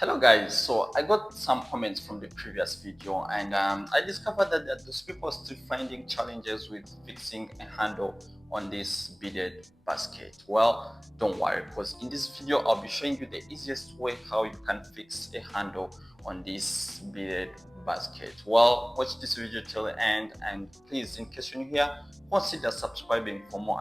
Hello guys, so I got some comments from the previous video and I discovered that those people are still finding challenges with fixing a handle on this beaded basket. Well, don't worry, because in this video I'll be showing you the easiest way how you can fix a handle on this beaded basket. Well, watch this video till the end, and please, in case you're new here, consider subscribing for more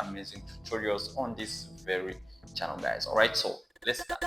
amazing tutorials on this very channel guys. Alright, so let's start.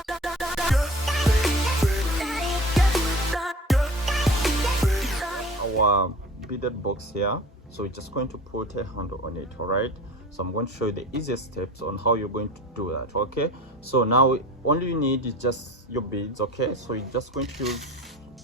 Our beaded box here, so we're just going to put a handle on it. All right, so I'm going to show you the easiest steps on how you're going to do that. Okay, so now only you need is just your beads. Okay, so you're just going to use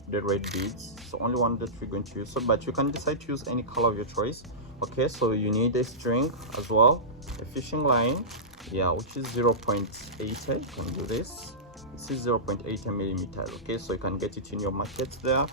the red beads, so only one that we're going to use, so but you can decide to use any color of your choice. Okay, so you need a string as well, a fishing line, yeah, which is 0.80. You can do this. This is 0.80 millimeters. Okay, so you can get it in your markets there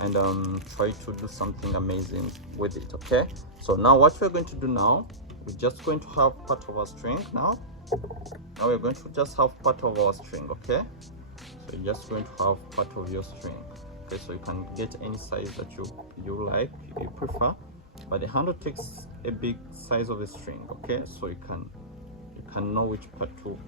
and try to do something amazing with it. Okay, so now what we're going to do now, we're just going to have part of our string. Now we're going to just have part of our string. Okay, so you're just going to have part of your string. Okay, so you can get any size that you like, you prefer, but the handle takes a big size of the string. Okay, so you can know which part to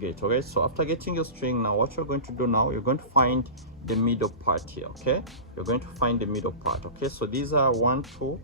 get. Okay, so after getting your string, now what you're going to do now, you're going to find the middle part here. Okay, you're going to find the middle part. Okay, so these are 1 2,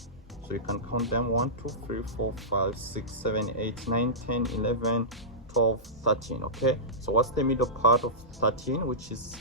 so you can count them: 1 2 3 4 5 6 7 8 9 10 11 12 13. Okay, so what's the middle part of 13, which is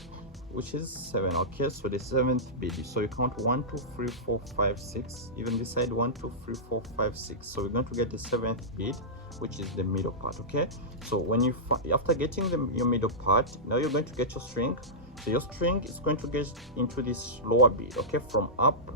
7? Okay, so the 7th bead, so you count 1 2 3 4 5 6, even this side 1 2 3 4 5 6, so we're going to get the 7th bead, which is the middle part. Okay, so when you after getting your middle part, now you're going to get your string. So your string is going to get into this lower bead. Okay, from up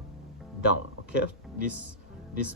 down. Okay, this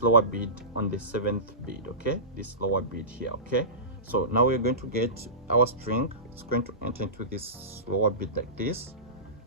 lower bead on the 7th bead. Okay, this lower bead here. Okay, so now we're going to get our string. It's going to enter into this lower bead like this,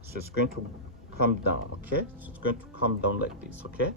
so it's going to come down. Okay, so it's going to come down like this. Okay,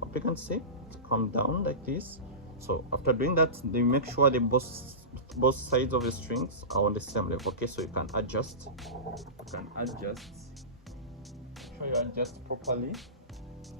hope you can see it's come down like this. So after doing that, they make sure the both sides of the strings are on the same level. Okay, so you can adjust, sure you adjust properly.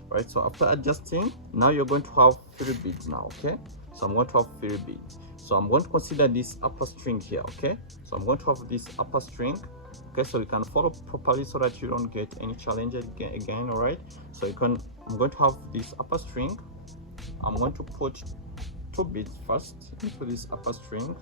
Right, so after adjusting, now you're going to have 3 beads now. Okay, so I'm going to have 3 beads, so I'm going to consider this upper string here. Okay, so I'm going to have this upper string. Okay, so you can follow properly so that you don't get any challenge again. All right, so I'm going to have this upper string. I'm going to put 2 beads first into this upper string.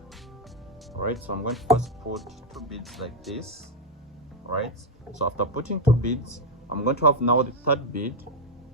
All right, so I'm going to first put 2 beads like this. All right, so after putting 2 beads, I'm going to have now the 3rd bead.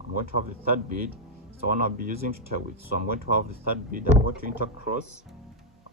I'm going to have the 3rd bead, so one I'll be using to tie with. So I'm going to have the 3rd bead. I'm going to intercross.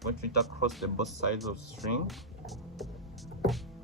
The both sides of the string.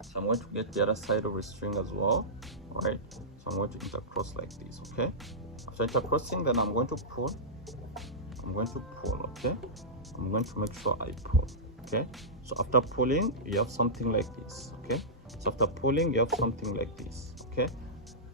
So I'm going to get the other side of the string as well. All right, so I'm going to intercross like this. Okay, after intercrossing, then I'm going to pull. Okay, I'm going to make sure I pull. Okay, so after pulling, you have something like this. Okay, so after pulling, you have something like this. Okay,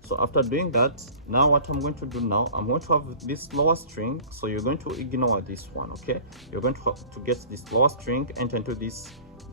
so after doing that, now what I'm going to do now, I'm going to have this lower string, so you're going to ignore this one. Okay, you're going to have to get this lower string, enter into this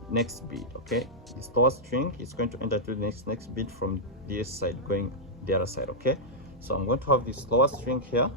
next bead. Okay, this lower string is going to enter to the next bead from this side going the other side. Okay, so I'm going to have this lower string here.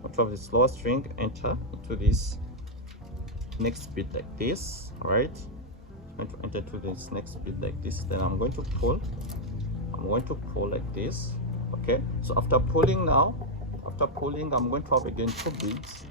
I'm going to have this lower string enter into this next bead like this. All right, I'm going to enter to this next bead like this, then I'm going to pull like this. Okay, so after pulling now, I'm going to have again 2 beads.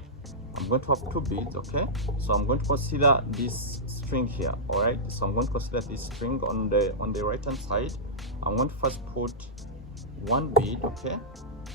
I'm going to have 2 beads. Okay, so I'm going to consider this string here. All right, so I'm going to consider this string on the right hand side. I'm going to first put 1 bead. Okay,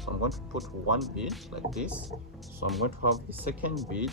so I'm going to put 1 bead like this. So I'm going to have the 2nd bead.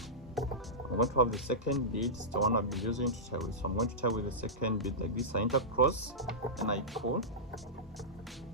It's the one I'll be using to tie with. So I'm going to tie with the 2nd bead like this. I intercross, then I pull.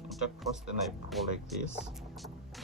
Intercross, then I pull like this.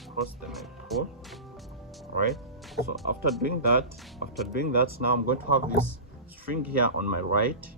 Cross, then I pull. All right. So after doing that, now I'm going to have this string here on my right.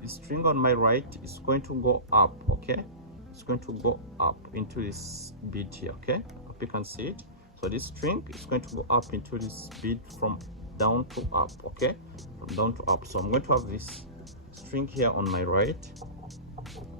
This string on my right is going to go up. Okay, it's going to go up into this bead here. Okay, hope you can see it. So this string is going to go up into this bead from down to up. Okay, from down to up. So I'm going to have this string here on my right.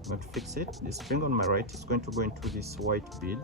I'm going to fix it. The string on my right is going to go into this white bead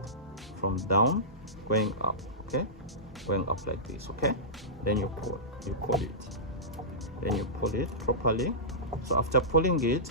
from down going up, okay, going up like this, okay. Then you pull it, then you pull it properly. So after pulling it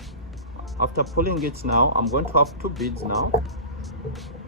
now, I'm going to have two beads now.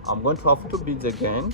I'm going to have two beads again.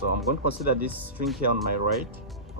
So I'm going to consider this string here on my right.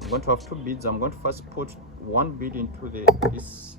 I'm going to have two beads. I'm going to first put one bead into this.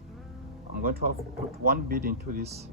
I'm going to have put one bead into this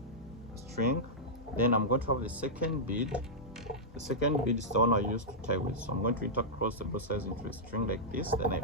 string. Then I'm going to have the second bead. The second bead is the one I used to tie with. So I'm going to intercross the both sides into a string like this. Then I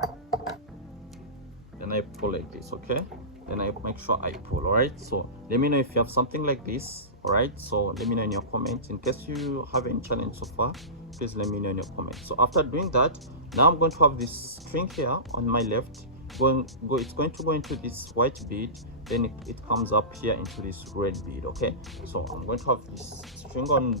pull like this, okay. Then I make sure I pull. All right, so let me know if you have something like this. All right, so let me know in your comments. In case you have any challenge so far, please let me know in your comments. So after doing that, now I'm going to have this string here on my left it's going to go into this white bead, then it comes up here into this red bead, okay. So I'm going to have this string on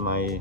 my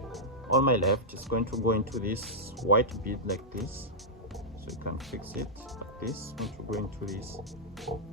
left. It's going to go into this white bead like this. So you can fix it like this. It's going to go into this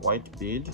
white bead,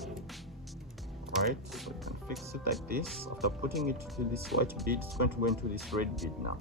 right? So you can fix it like this. After putting it into this white bead, it's going to go into this red bead now,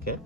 okay.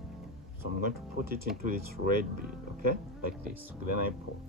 So I'm going to put it into this red bead, okay, like this. Then I pull,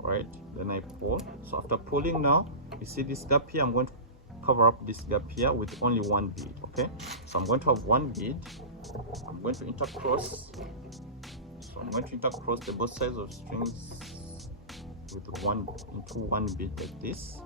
right? Then I pull. So after pulling now, you see this gap here. I'm going to cover up this gap here with only one bead, okay. So I'm going to have one bead. I'm going to intercross. So I'm going to intercross the both sides of strings with one bead like this.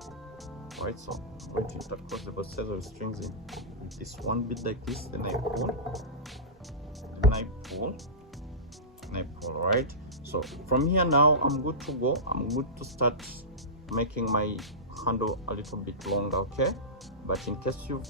All right, so I'm going to intercross the both sides of the strings in this one bead like this. Then I pull, then I pull, and I pull. All right, so from here now I'm good to go. I'm good to start making my handle a little bit longer, okay. But in case you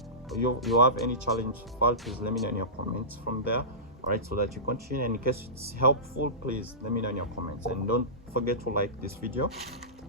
have any challenge file, please let me know in your comments from there. All right, so that you continue. And in case it's helpful, please let me know in your comments, and don't forget to like this video.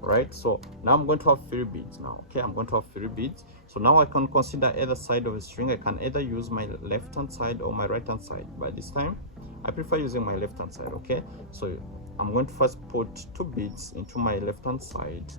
All right, so now I'm going to have 3 beads now, okay. I'm going to have 3 beads. So now I can consider either side of the string. I can either use my left hand side or my right hand side. By this time I prefer using my left hand side, okay. So I'm going to first put 2 beads into my left hand side.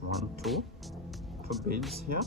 2 beads here,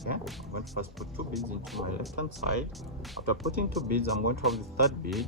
okay. I'm going to first put 2 beads into my left hand side. After putting 2 beads, I'm going to have the third bead,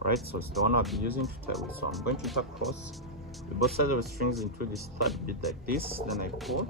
right? So it's the one I'll be using to tie with. So I'm going to intercross the both sides of the strings into this third bead like this. Then I pull,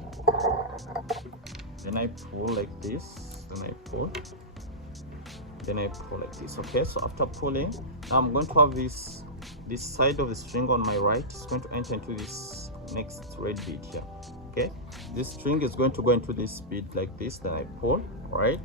then I pull like this, then I pull, then I pull like this, okay. So after pulling, now I'm going to have this side of the string on my right is going to enter into this next red bead here, okay. This string is going to go into this bead like this. Then I pull, right?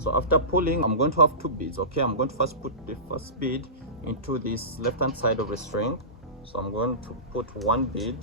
So after pulling, I'm going to have 2 beads, okay. I'm going to first put the first bead into this left hand side of the string. So I'm going to put 1 bead.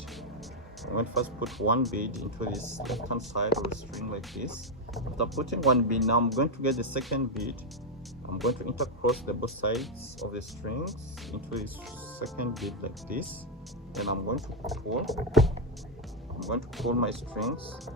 I'm going to first put 1 bead into this left hand side of the string like this. After putting 1 bead, now I'm going to get the second bead. I'm going to intercross the both sides of the strings into this second bead like this. Then I'm going to pull. I'm going to pull my strings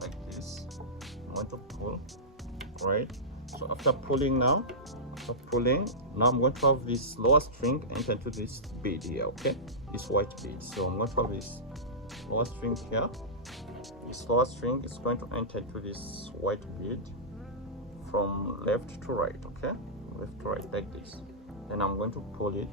like this. I'm going to pull, right? So after pulling now, I'm going to have this lower string enter into this bead here, okay, this white bead. So I'm going to have this lower string here. This lower string is going to enter into this white bead from left to right, okay, left to right like this. Then I'm going to pull it.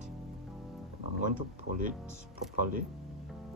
I'm going to pull it properly,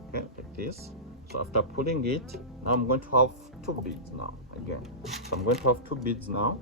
okay, like this. So after pulling it, now I'm going to have 2 beads now again. So I'm going to have 2 beads now,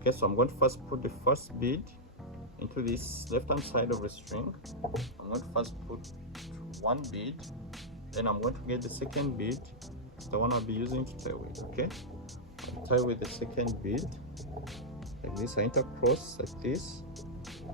okay. So I'm going to first put the first bead into this left hand side of the string. I'm going to first put 1 bead, then I'm going to get the second bead, the one I'll be using to tie with, okay. I'll tie with the second bead like this. I intercross like this,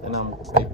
then okay,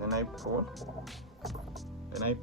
then I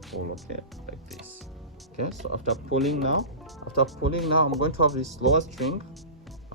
pull, okay, like this, okay. So after pulling now, I'm going to have this lower string.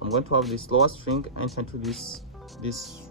I'm going to have this lower string enter into this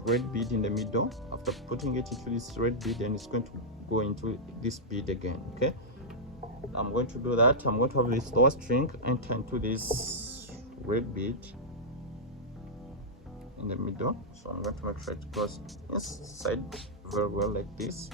red bead in the middle. After putting it into this red bead, then it's going to go into this bead again, okay. I'm going to do that. I'm going to have this lower string enter into this red bead in the middle. So I'm going to make sure it goes inside very well like this.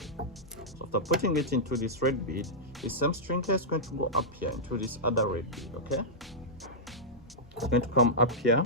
So after putting it into this red bead, the same string here is going to go up here into this other red bead. Okay, it's going to come up here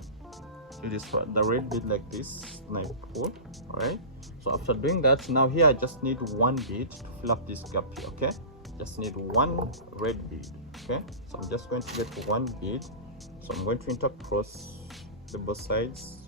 to this the red bead like this, and I pull. All right, so after doing that, now here I just need one bead to fill up this gap here. Okay, just need one red bead. Okay, so I'm just going to get one bead, so I'm going to intercross the both sides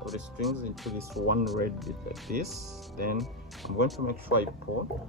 of the strings into this one red bead like this. Then I'm going to make sure I pull.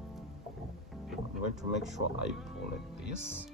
I'm going to make sure I pull like this.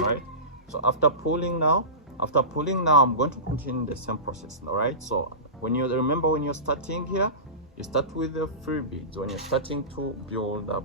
All right, so after pulling now, I'm going to continue the same process. All right, so when you remember, when you're starting here, you start with the 3 beads when you're starting to build up.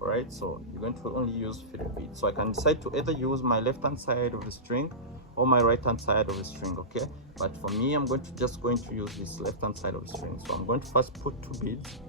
All right, so you're going to only use 3 beads. So I can decide to either use my left hand side of the string or my right hand side of the string. Okay, but for me, I'm going to use this left hand side of the string. So I'm going to first put 2 beads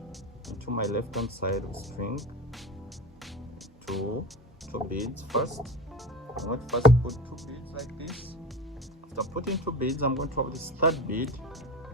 into my left hand side of the string. Two beads first. I'm going to first put 2 beads like this. After putting 2 beads, I'm going to have this 3rd bead.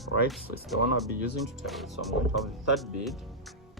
Right, so it's the one I'll be using to tie it. So I'm going to have the 3rd bead.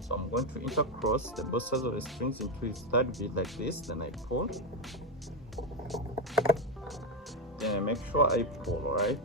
So I'm going to intercross the both sides of the strings into this 3rd bead like this. Then I pull. Then I make sure I pull. All right,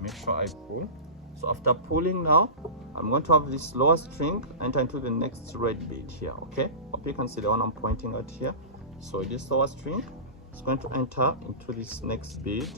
make sure I pull. So after pulling now, I'm going to have this lower string enter into the next red bead here. Okay, hope you can see the one I'm pointing at here. So this lower string is going to enter into this next bead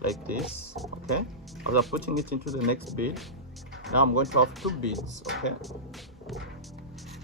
like this. Okay, after putting it into the next bead, now I'm going to have 2 beads. Okay,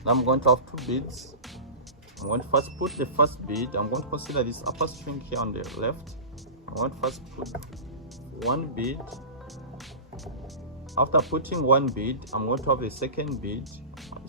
now I'm going to have 2 beads. I'm going to first put the first bead. I'm going to consider this upper string here on the left. I'm going to first put 1 bead. After putting 1 bead, I'm going to have the 2nd bead.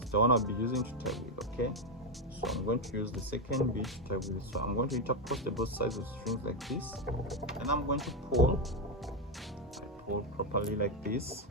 It's the one I'll be using to tie with. Okay, so I'm going to use the 2nd bead to tie with. So I'm going to intercross the both sides of the strings like this, and I'm going to pull. I pull properly like this.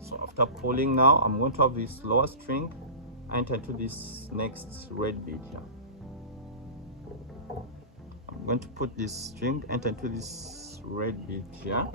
So after pulling now, I'm going to have this lower string enter into this next red bead here. I'm going to put this string enter into this red bead here.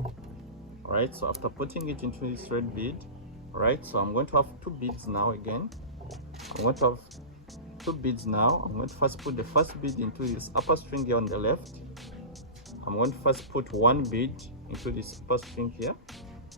All right, so after putting it into this red bead, all right, so I'm going to have 2 beads now again. I'm going to have 2 beads now. I'm going to first put the first bead into this upper string here on the left. I'm going to first put 1 bead into this upper string here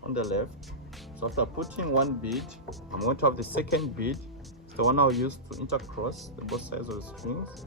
on the left. So after putting 1 bead, I'm going to have the 2nd bead. It's the one I'll use to intercross the both sides of the strings.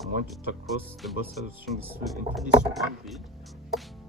I'm going to intercross the both sides of the strings into this 1 bead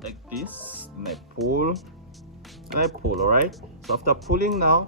like this, and I pull and I pull. All right, so after pulling now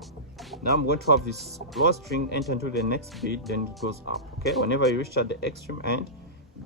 I'm going to have this lower string enter into the next bead, then it goes up. Okay, whenever you reach at the extreme end,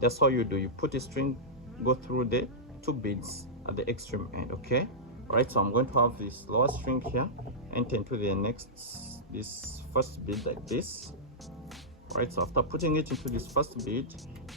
that's how you do. You put a string, go through the 2 beads at the extreme end. Okay, all right, so I'm going to have this lower string here enter into the this first bead like this. All right, so after putting it into this first bead,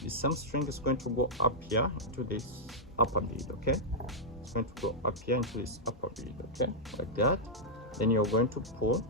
the same string is going to go up here into this upper bead. Okay, it's going to go up here into this upper bead. Okay, like that. Then you're going to pull,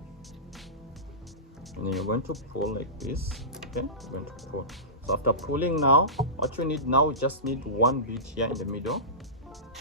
and then you're going to pull like this. Okay, you're going to pull. So after pulling now, what you need now, just need 1 bead here in the middle.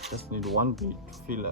Just need 1 bead to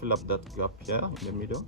fill up that gap here in the middle.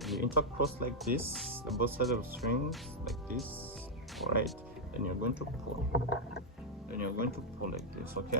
And you intercross like this, the both sides of the strings like this. All right, then you're going to pull. Then you're going to pull like this. Okay.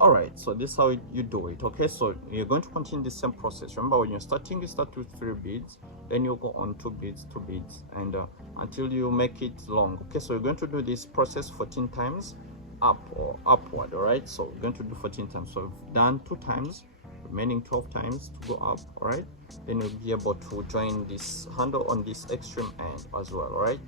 All right, so this is how you do it. Okay, so you're going to continue the same process. Remember, when you're starting, you start with 3 beads, then you go on 2 beads, 2 beads, and until you make it long. Okay, so you're going to do this process 14 times up or upward. All right, so we're going to do 14 times. So we've done 2 times, remaining 12 times to go up. All right, then you'll be able to join this handle on this extreme end as well. All right,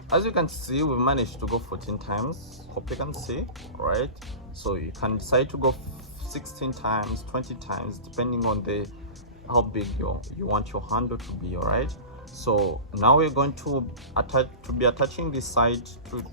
as you can see, we've managed to go 14 times. Hope you can see. All right, so you can decide to go 16 times, 20 times, depending on how big you want your handle to be. All right, so now we're going to be attaching this side to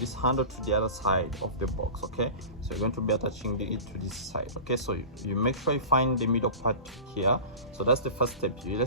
this handle to the other side of the box. Okay, so you're going to be attaching it to this side. Okay, so you make sure you find the middle part here. So that's the first step. We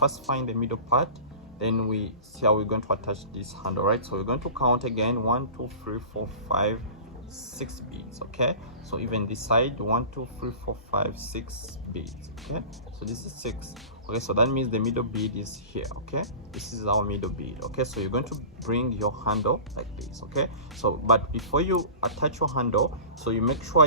first find the middle part, then we see how we're going to attach this handle. Right, so we're going to count again: 1 2 3 4 5 6 beads. Okay, so even this side 1 2 3 4 5 6 beads. Okay, so this is 6. Okay, so that means the middle bead is here. Okay, this is our middle bead. Okay, so you're going to bring your handle like this. Okay, so but before you attach your handle, so you make sure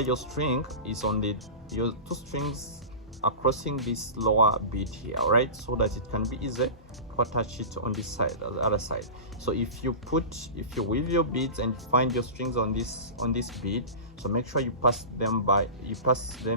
your string is on your 2 strings are crossing this lower bead here, right, so that it can be easy to attach it on this side, or the other side. So if you weave your beads and find your strings on this bead, so make sure you pass them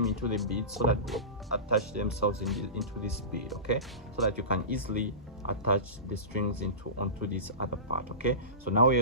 into the bead so that they attach themselves into this bead. Okay, so that you can easily attach the strings onto this other part. Okay, so now we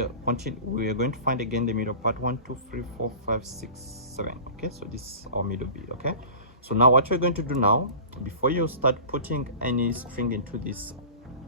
are going to find again the middle part. 1 2 3 4 5 6 7. Okay, so this is our middle bead. Okay, so now what you're going to do now, before you start putting any string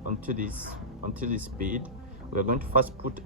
onto this bead, we're going to first put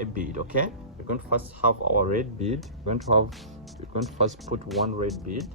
a bead. Okay, we're going to first have our red bead. We're going to first put one red bead.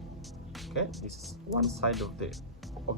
Okay, this is one side of the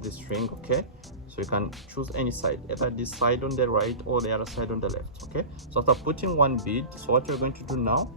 string. Okay, so you can choose any side, either this side on the right or the other side on the left. Okay, so after putting one bead, so what you're going to do now,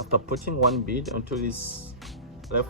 after putting one bead onto this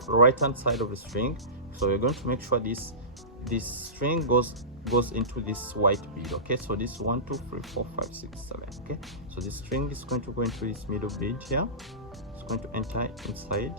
right hand side of the string, so we're going to make sure this string goes into this white bead. Okay, so this 1 2 3 4 5 6 7. Okay, so this string is going to go into this middle bead here. It's going to enter inside.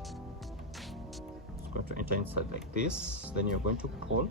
It's going to enter inside like this. Then you're going to pull.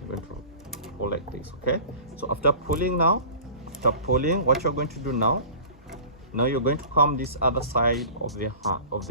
You're going to pull like this. Okay, so after pulling, what you're going to do now you're going to come this other side of the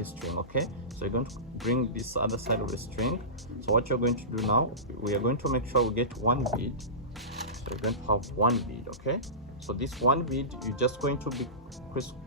string. Okay, so you're going to bring this other side of the string. So what you're going to do now, we are going to make sure we get one bead. So you're going to have one bead. Okay, so this one bead, you're just going to be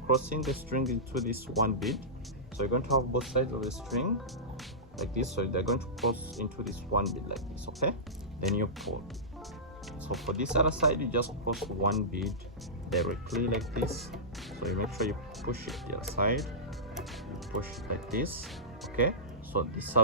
crossing the string into this one bead. So you're going to have both sides of the string like this, so they're going to cross into this one bead like this. Okay, then you pull. So for this other side, you just cross one bead directly like this. So you make sure you push it the other side, you push it like this. Okay, so this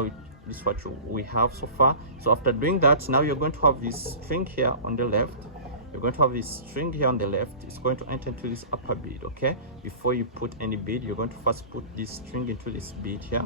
is what we have so far. So after doing that, now you're going to have this string here on the left. You're going to have this string here on the left. It's going to enter into this upper bead. Okay, before you put any bead, you're going to first put this string into this bead here,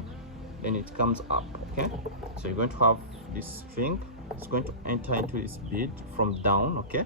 then it comes up. Okay, so you're going to have this string, it's going to enter into this bead from down. Okay,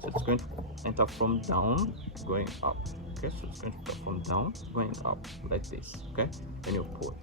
so it's going to enter from down going up. Okay, so it's going to go from down going up like this. Okay, then you pull.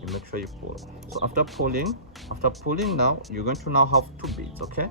You make sure you pull. So after pulling now, you're going to now have two beads. Okay,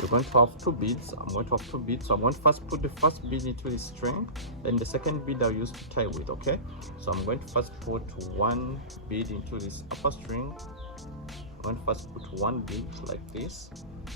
you're going to have two beads. I'm going to have two beads. So I'm going to first put the first bead into the string, then the second bead I'll use to tie with. Okay, so I'm going to first put one bead into this upper string. I'm going to first put one bead like this.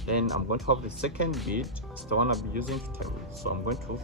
Then I'm going to have the second bead, it's the one I'll be using to tie with. So I'm going to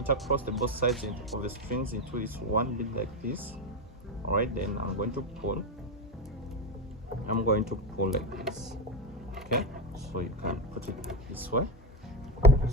intercross the both sides of the strings into this one bead like this. All right, then I'm going to pull. I'm going to pull like this. Okay, so you can put it this way.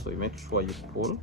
So you make sure you pull.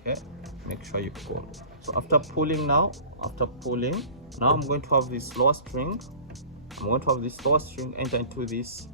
Okay, make sure you pull. So after pulling now I'm going to have this lower string. I'm going to have this lower string enter into this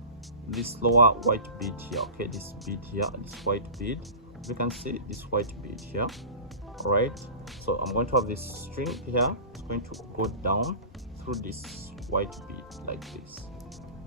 lower white bead here. Okay, this bead here, this white bead, you can see this white bead here. All right, so I'm going to have this string here. It's going to go down through this white bead like this.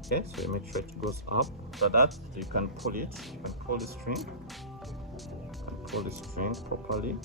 Okay, so you make sure it goes up. After that, you can pull it. You can pull the string. You can pull the string properly.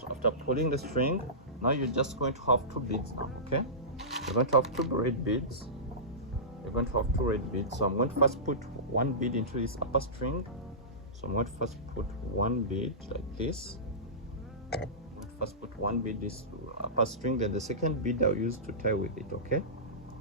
So after pulling the string, now you're just going to have two beads now. Okay, you're going to have two red beads. You're going to have two red beads. So I'm going to first put one bead into this upper string. So I'm going to first put one bead like this. First put one bead this upper string, then the second bead I'll use to tie with it. Okay,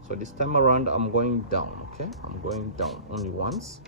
so this time around I'm going down. Okay, I'm going down only once.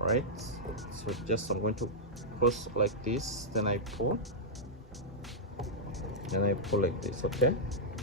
All right, so just I'm going to cross like this, then I pull, then I pull like this. Okay,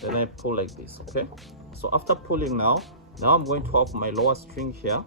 then I pull like this. Okay, so after pulling now I'm going to have my lower string here.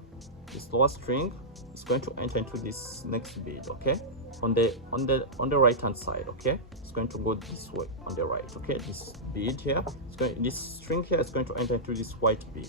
This lower string is going to enter into this next bead. Okay, on the right hand side. Okay, it's going to go this way on the right. Okay, this bead here, this string here is going to enter into this white bead.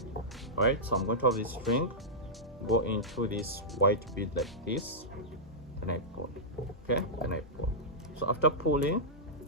All right, so I'm going to have this string go into this white bead like this, and I pull. Okay, and I pull. So after pulling,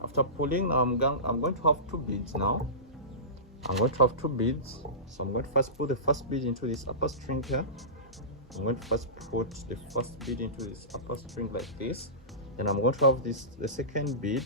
After pulling, I'm going to have two beads now. I'm going to have two beads, so I'm going to first put the first bead into this upper string here. I'm going to first put the first bead into this upper string like this. Then I'm going to have the second bead.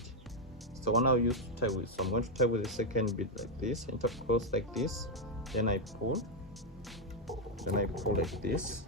It's the one I'll use to tie with. So I'm going to tie with the second bead like this, intercross like this. Then I pull. Then I pull like this,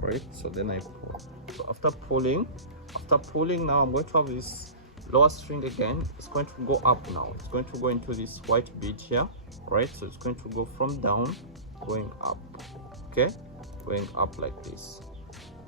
right? So then I pull. So after pulling now, I'm going to have this lower string again. It's going to go up now. It's going to go into this white bead here, right? So it's going to go from down, going up, okay? Going up like this,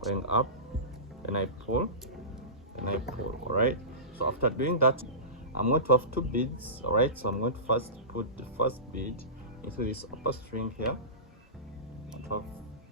going up. Then I pull, all right? So after doing that, I'm going to have two beads, all right? So I'm going to first put the first bead into this upper string here.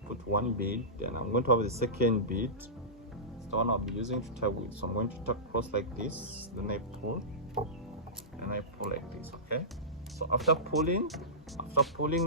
Put one bead, then I'm going to have the second bead. It's the one I'll be using to tie with. So I'm going to tuck cross like this, then I pull, and I pull like this, okay? So after pulling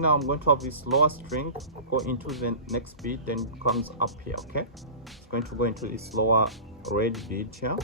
now, I'm going to have this lower string go into the next bead, then it comes up here, okay? It's going to go into this lower red bead here.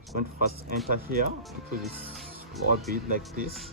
It's going to first enter here into this lower bead like this.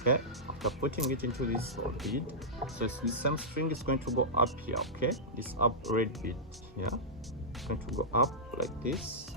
Okay, after putting it into this bead, so it's the same string is going to go up here, okay? This up red bead here, it's going to go up like this.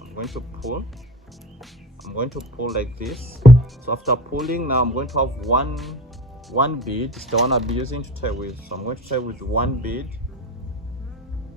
I'm going to pull like this. So after pulling now, I'm going to have one bead. It's the one I'll be using to tie with. So I'm going to tie with one bead.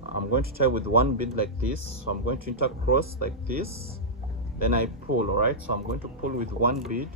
I'm going to tie with one bead like this. So I'm going to intercross like this, then I pull, all right? So I'm going to pull with one bead.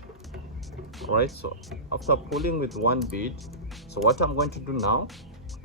All right, so after pulling with one bead, so what I'm going to do now,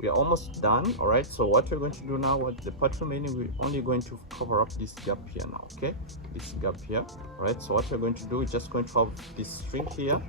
we are almost done. All right, so what we're going to do now, what the part remaining, we're only going to cover up this gap here now, okay? This gap here. All right, so what we're going to do is just going to have this string here.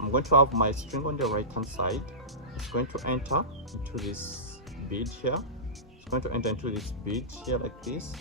I'm going to have my string on the right hand side. It's going to enter into this bead here. It's going to enter into this bead here like this.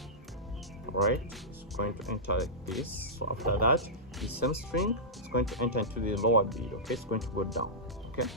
All right, it's going to enter like this. So after that, the same string is going to enter into the lower bead, okay? It's going to go down, okay?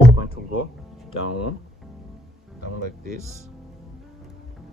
It's going to go down like this.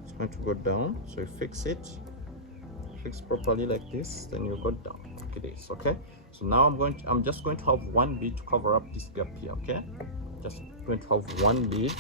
It's going to go down, so you fix properly like this, then you go down like this, okay? So now I'm just going to have one bead to cover up this gap here, okay? Just going to have one bead.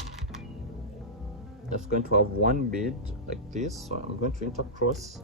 Just going to have one bead like this. So I'm going to intercross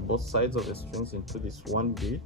both sides of the strings into this one bead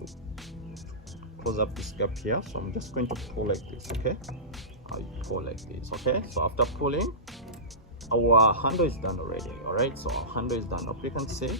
to close up this gap here. So I'm just going to pull like this, okay? I pull like this, okay? So after pulling, our handle is done already. All right, so our handle is done. Hope you can see.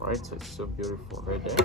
All right, so it's so beautiful right there.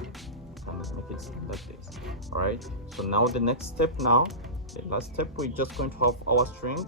Kind of make it like this. All right, so now the next step, now the last step, we're just going to have our string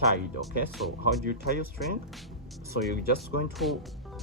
tied, okay? So how do you tie your string? So you're just going to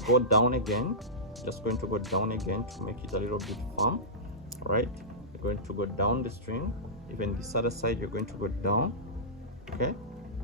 go down again, just going to go down again to make it a little bit firm. All right, you're going to go down the string. Even this other side, you're going to go down, okay?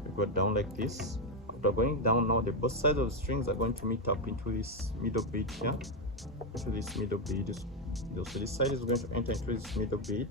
You go down like this. After going down, now the both sides of the strings are going to meet up into this middle bead here, into this middle bead. So this side is going to enter into this middle bead,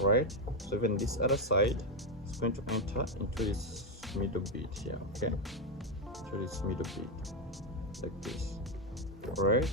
right? So even this other side is going to enter into this middle bead here, okay? To this middle bead like this, all right?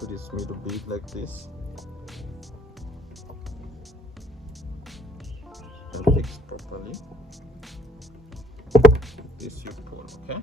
To this middle bead like this, and fix properly. This you pull, okay?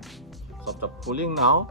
So after pulling now,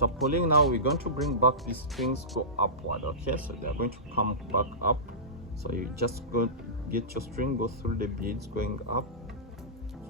we're going to bring back these strings go upward, okay? So they're going to come back up. So you just go get your string, go through the beads going up.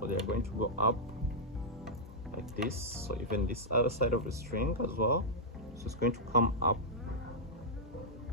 So they're going to go up like this. So even this other side of the string as well. So it's going to come up.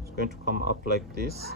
It's going to come up like this.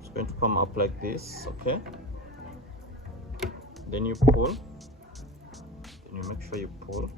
It's going to come up like this, okay? Then you pull. Then you make sure you pull.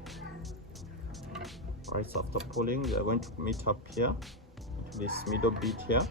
Right, so after pulling, they are going to meet up here, this middle bead here.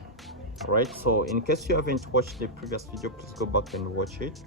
Right, so in case you haven't watched the previous video, please go back and watch it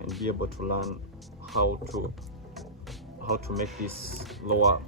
and be able to learn how to make this lower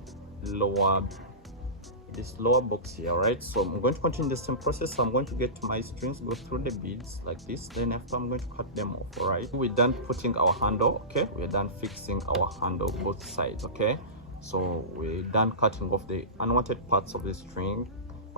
box here. Right, so I'm going to continue the same process. So I'm going to get my strings, go through the beads like this, then after I'm going to cut them off. All right, we're done putting our handle, okay? We're done fixing our handle both sides, okay? So we're done cutting off the unwanted parts of the string.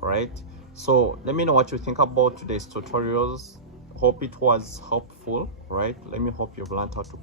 All right, so let me know what you think about today's tutorials. Hope it was helpful, right? Let me hope you've learned how to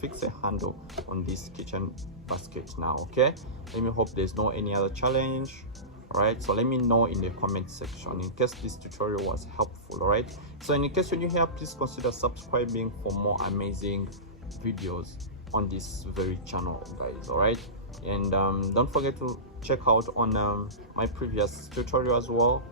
fix a handle on this kitchen basket now. Okay, let me hope there's no any other challenge. All right, so let me know in the comment section in case this tutorial was helpful. All right, so in case you're new here, please consider subscribing for more amazing videos on this very channel, guys. All right, and don't forget to check out on my previous tutorial as well.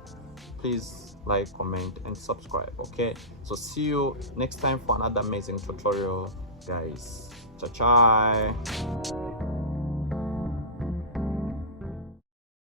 Please like, comment, and subscribe. Okay, so see you next time for another amazing tutorial, guys. Ciao ciao.